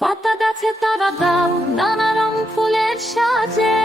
পাতা গাছে তারা দাও নানা রং ফুলের সাজে,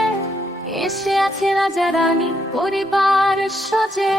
এসে আছে রাজা রানী পরিবার সজে।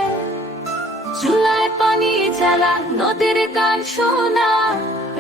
চুলায় পানি জ্বালা নদীর গান শোনা,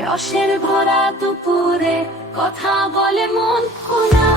রসের ভরা দুপুরে কথা বলে মন খোলা।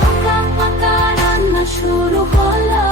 পাকা পাকা রান্না শুরু হলো,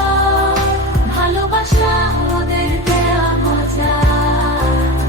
ভালোবাসা ওদের দেয়া মজা।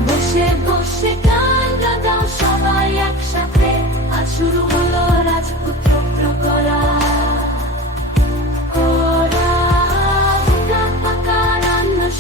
বসে বসে গান গাও সবাই একসাথে, আজ শুরু হলো রাজপুত্র করা।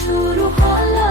শুরু হলো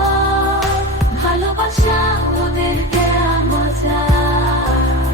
ভালোবাসা ওদের দেয়া মজা।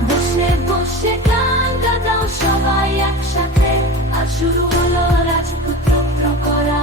বসে বসে গান গাও সবাই একসাথে, আর শুরু হলো রাজপুত্র করা।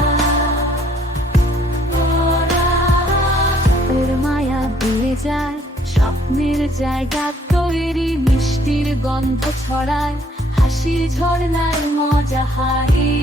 ওর মায়া ভুলে যায়, স্বপ্নের জায়গা তৈরি, মিষ্টির গন্ধ ছড়ায়, হাসির ঝর্ণার মজা হারি।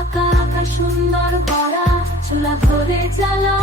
আঁকা আঁকা সুন্দর গড়া, চুলা ধরে জ্বালা,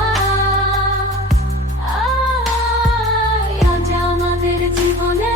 আজ আমাদের জীবনে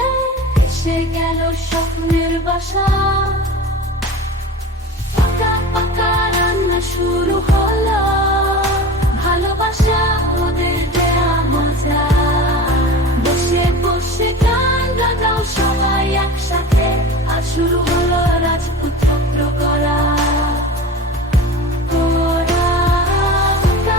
এসে গেল স্বপ্নের বাসা। পাকা পাকা রান্না শুরু হলো, ভালোবাসা ওদের দেয়া মজা। বসে বসে গান গাও সবাই একসাথে, আর শুরু